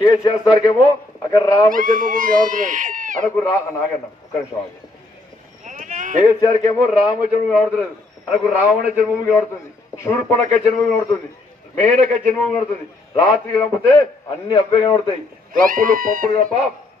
కేసీఆర్ సార్కేమో అక్కడ రామ జన్మభూమి కనబడుతుంది అనకు నాగన్న ఒక్క నిమిషం కేసీఆర్కి ఏమో రామ జన్మభూమి కనబడుతుంది అనకు రావణ జన్మభూమి కనబడుతుంది శూర్పణఖ జన్మభూమి కనబడుతుంది మేనక జన్మభూమి కనబడుతుంది రాత్రి కనబడితే అన్ని అవ్వే కనబడతాయి క్లబ్బులు పప్పులు తప్ప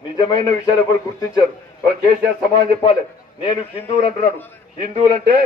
నిజమైన విషయాలు ఎవరు గుర్తించారు మరి కేసీఆర్ సమాధానం చెప్పాలి నేను హిందువులు అంటున్నాడు హిందువులంటే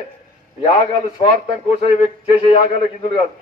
యాగాలు స్వార్థం కోసం చేసే యాగాలు హిందువులు కాదు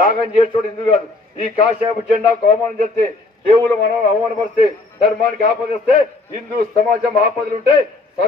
యాగం చేసేవాడు హిందువు కాదు ఈ కాషాయపు జెండాకు అవమానం చేస్తే దేవులు మనం అవమానపరిస్తే ధర్మానికి ఆపదిస్తే హిందూ సమాజం ఆపదలు ఉంటే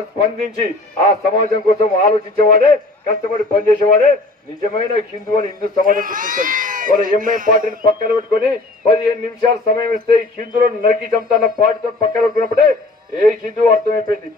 స్పందించి ఆ సమాజం కోసం ఆలోచించేవాడే కష్టపడి పనిచేసేవాడే నిజమైన హిందూ అని హిందూ సమాజం గుర్తించండి వాళ్ళ ఎంఐ పార్టీని పక్కన పెట్టుకుని 15 నిమిషాలు సమయం ఇస్తే హిందువులను నరికి చంపుతున్న పార్టీతో పక్కన పెట్టుకున్నప్పుడే ఏ హిందువు అర్థమైపోయింది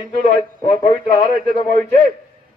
హిందువులు పవిత్ర ఆరాధ్యత భావించే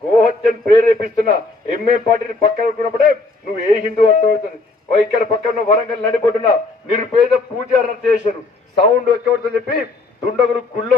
గోహత్యను ప్రేరేపిస్తున్న ఎంఐ పార్టీని పక్కన పెట్టుకున్నప్పుడే నువ్వు ఏ హిందువు అర్థమవుతుంది ఇక్కడ పక్కన వరంగల్ నడిపోతున్న నిరుపేద పూజారణ చేశారు సౌండ్ ఎక్కువడుతుందని చెప్పి దుండగులు గుళ్ళో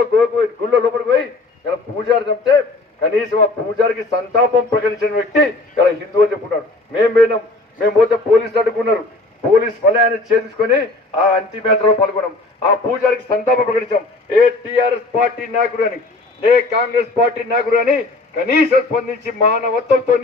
లోపలికి పోయి ఇలా పూజారి చంపితే కనీసం ఆ పూజారికి సంతాపం ప్రకటించిన వ్యక్తి ఇలా హిందూ అని చెప్పుకున్నాడు మేము పోతే పోలీసులు అడ్డుకున్నారు పోలీస్ వలయాన్ని ఛేదించుకొని ఆ అంతిమయాత్రలో పాల్గొన్నాం ఆ పూజారికి సంతాపం ప్రకటించాం ఏ టీఆర్ఎస్ పార్టీ నాయకుడు అని ఏ కాంగ్రెస్ పార్టీ నాయకుడు అని కనీసం స్పందించి మానవత్వంతో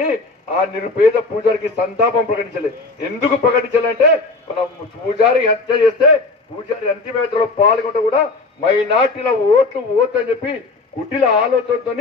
ఆ నిరుపేద పూజారికి సంతాపం ప్రకటించలేదు ఎందుకు ప్రకటించాలంటే మనం పూజారి హత్య చేస్తే పూజారి అంతిమయాత్రలో పాల్గొంటే కూడా మైనార్టీల ఓట్లు అని చెప్పి కుటిల ఆలోచనతో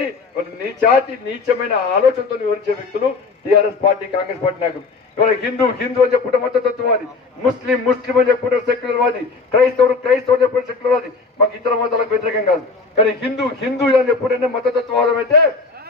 నీచమైన ఆలోచనతో వివరించే వ్యక్తులు టీఆర్ఎస్ పార్టీ కాంగ్రెస్ పార్టీ నాయకులు ఇవాళ హిందూ అని చెప్పుకుంటే మతతత్వవాది ముస్లిం అని చెప్పుకుంటే సెక్యులర్వాది క్రైస్తవుడు చెప్పుకుంటే సెక్యులర్వాది మాకు ఇతర మతాలకు వ్యతిరేకం కాదు కానీ హిందూ అని చెప్పుకుంటే మతతత్వవాదం అయితే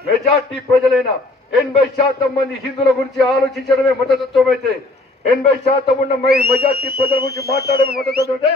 మెజార్టీ ప్రజలైన 80% మంది హిందువుల గురించి ఆలోచించడమే మతతత్వం అయితే 80% ఉన్న మెజార్టీ ప్రజల గురించి మాట్లాడమే మతతత్వం అయితే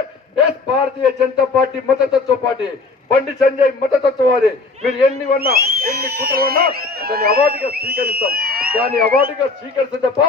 భారతీయ జనతా పార్టీ మతతత్వ పార్టీ బండి సంజయ్ మతతత్వవాది మీరు ఎన్ని కుట్రలన్నా దాన్ని అవార్డుగా స్వీకరిస్తాం తప్ప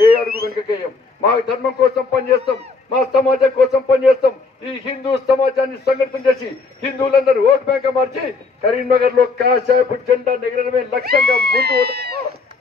ఏ అడుగు వెనుకకేయం మా ధర్మం కోసం పనిచేస్తాం మా సమాజం కోసం పనిచేస్తాం ఈ హిందూ సమాజాన్ని సంఘటితం చేసి హిందువులందరూ ఓటు బ్యాంక్ మార్చి కరీంనగర్ లో కాషాయపు జెండా ఎగరడమే లక్ష్యంగా ముందు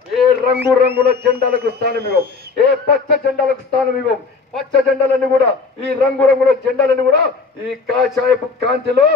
ఏ రంగుల జెండాలకు స్థానం ఇవ్వం ఏ పచ్చ జెండాలకు స్థానం ఇవ్వం పచ్చ జెండాలన్నీ కూడా ఈ రంగుల జెండాలన్నీ కూడా ఈ కాషాయపు కాంతిలో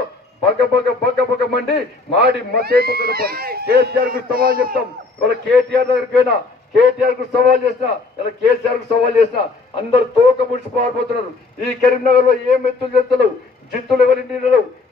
బగ మండి మాడి మసేపు గడపం కేసీఆర్ కు సవాల్ చెప్తాం ఇవాళ కేటీఆర్ దగ్గరికి పోయినా కేటీఆర్ కు సవాల్ చేసినా ఇలా కేసీఆర్ కు సవాల్ చేసినా అందరు తోక ముడిచి పారిపోతున్నారు ఈ కరీంనగర్ లో ఏం ఎత్తులు చేస్తలేవు జిత్తులు ఎవరింటి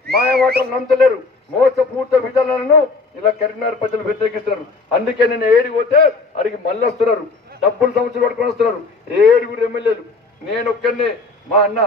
మాయమాటలు నమ్మలేరు మోసపూర్త విధానాలను ఇలా కరీంనగర్ ప్రజలు వ్యతిరేకిస్తున్నారు అందుకే నేను ఏడికి పోతే అడిగి మళ్ళీ వస్తున్నారు డబ్బులు సంవత్సరం పట్టుకొని వస్తున్నారు 7 ఎమ్మెల్యేలు నేను ఒక్కనే మా అన్న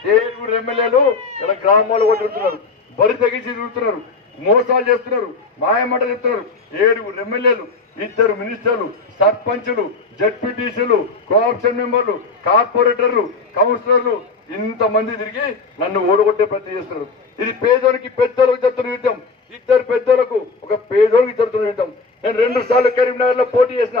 7 ఎమ్మెల్యేలు ఇలా గ్రామాల్లో కొట్టుకుంటున్నారు బరి తెగించి తిరుగుతున్నారు మోసాలు చేస్తున్నారు మాయమాటలు చెప్తున్నారు 7 ఎమ్మెల్యేలు 2 మినిస్టర్లు సర్పంచులు జడ్పీటీసీలు కోఆప్షన్ మెంబర్లు కార్పొరేటర్లు కౌన్సిలర్లు ఇంతమంది తిరిగి నన్ను ఓడగొట్టే ప్రయత్నం చేస్తున్నారు ఇది పేదోనికి పెద్దలకు జరుగుతున్న యుద్ధం 2 పెద్దలకు ఒక పేదోనికి జరుగుతున్న యుద్ధం నేను 2 సార్లు కరీంనగర్ లో పోటీ చేసిన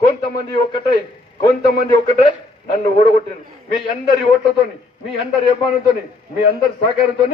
కొంతమంది ఒక్కటే నన్ను ఓడగొట్టారు మీ అందరి ఓట్లతో మీ అందరి అభిమానంతో మీ అందరి సహకారంతో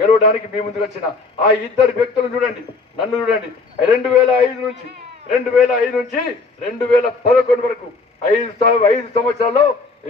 గెలవడానికి మీ ముందుకు వచ్చిన ఆ 2 వ్యక్తులను చూడండి నన్ను చూడండి 2005 నుంచి 2011 వరకు 5 సంవత్సరాల్లో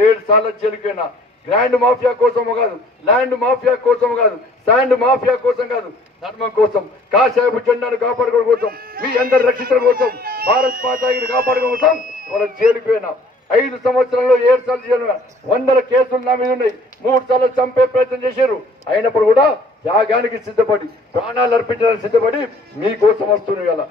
7 సార్లు జైలుకైనా గ్రాండ్ మాఫియా కోసము కాదు ల్యాండ్ మాఫియా కోసం కాదు శాండ్ మాఫియా కోసం కాదు ధర్మం కోసం కాషాయపు జెండాను కాపాడుకోవడం కోసం మీ అందరి రక్షించడం కోసం భారత్ మాతాగిని కాపాడుకోవడం కోసం వాళ్ళ జైలుకైనా 5 సంవత్సరాల్లో 7 సార్లు జైలు 100 కేసులు నా మీద ఉన్నాయి 3 సార్లు చంపే ప్రయత్నం చేశారు అయినప్పుడు కూడా త్యాగానికి సిద్ధపడి ప్రాణాలు అర్పించడానికి సిద్ధపడి మీకోసం వస్తున్నాయి కదా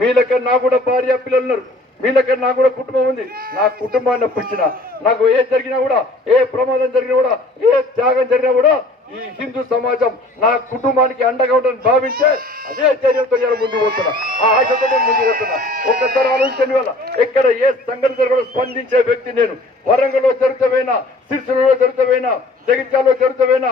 మీ లెక్క నాకు కూడా భార్య పిల్లలు ఉన్నారు మీ లెక్క నాకు కూడా కుటుంబం ఉంది నా కుటుంబాన్ని అప్పించిన నాకు ఏ జరిగినా కూడా ఏ ప్రమాదం జరిగినా కూడా ఏ త్యాగం జరిగినా కూడా ఈ హిందూ సమాజం నా కుటుంబానికి అండగా ఉంటుందని భావించే అదే ధైర్యంతో ముందుకు పోతున్నా ఆ ఆశతో ముందుకు పోతున్నా ఒక్కసారి ఆలోచించండి వల్ల ఎక్కడ ఏ సంఘటన జరగడం స్పందించే వ్యక్తి నేను వరంగల్లో జరుగుతావేనా సిరిసిల్లలో జరుగుతావేనా జగిత్యాలలో జరుగుతావేనా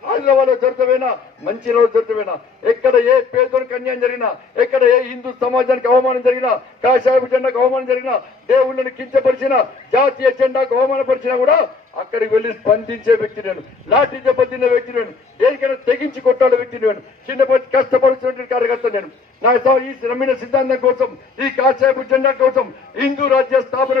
ఆదిలాబాద్లో జరుగుతావేనా మంచిలో జరుగుతావేనా ఎక్కడ ఏ పేదోనికి అన్యాయం జరిగినా ఎక్కడ ఏ హిందూ సమాజానికి అవమానం జరిగినా కాషాయపు జెండాకు అవమానం జరిగినా దేవుళ్ళని కించపరిచినా జాతీయ జెండాకు అవమానపరిచినా కూడా అక్కడికి వెళ్లి స్పందించే వ్యక్తి నేను లాఠీ దెబ్బతిన్న వ్యక్తి నేను దేనికైనా తెగించి కొట్టాడే వ్యక్తి నేను చిన్నప్పటి కష్టపడుతున్న కార్యకర్త నేను నా ఈ రమ్మిన సిద్ధాంతం కోసం ఈ కాషాయపు జెండా కోసం హిందూ రాజ్య స్థాపన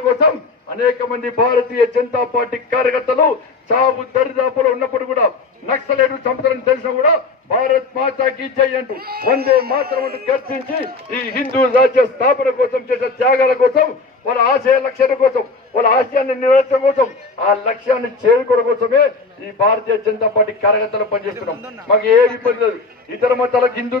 కోసం అనేక మంది భారతీయ జనతా పార్టీ కార్యకర్తలు చావు దరిదాపులో ఉన్నప్పుడు కూడా నక్సలైట్ చంపుతారని తెలిసినా కూడా భారత్ మాతాకి జై అంటూ వందే మాత్రం అంటూ గర్జించి ఈ హిందూ రాజ్య స్థాపన కోసం చేసే త్యాగాల కోసం వాళ్ళ ఆశయ లక్ష్యాల కోసం వాళ్ళ ఆశయాన్ని నెరవేర్చడం కోసం ఆ లక్ష్యాన్ని చేరుకోవడం కోసమే ఈ భారతీయ జనతా పార్టీ కార్యకర్తలు పనిచేస్తున్నాం. మాకు ఏ ఇబ్బంది లేదు. ఇతర మతాలకు హిందూ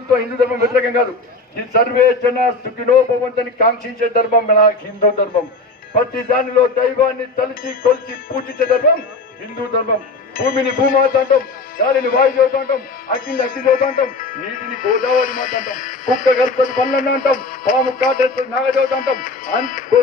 ధర్మం వ్యతిరేకం కాదు. ఈ సర్వే జన సుఖినో భవంతని కాంక్షించే ధర్మం మన హిందూ ధర్మం. ప్రతి దానిలో దైవాన్ని తలిచి కొలిచి పూజించే ధర్మం హిందూ ధర్మం. భూమిని భూమాత అంటాం, గాలిని వాయుదేవత అంటాం, అగ్నిని అగ్నిదేవత అంటాం, నీటిని గోదావరి మాత అంటాం, కుక్క గడుస్తుంది పల్లెన్న అంటాం, పాము కాటేస్తుంది నాగదేవత అంటాం,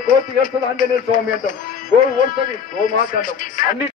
కోతి గడుస్తుంది ఆంజనేయ స్వామి అంటాం, గోవు ఓడుతుంది గోమాత అంటాం. అన్ని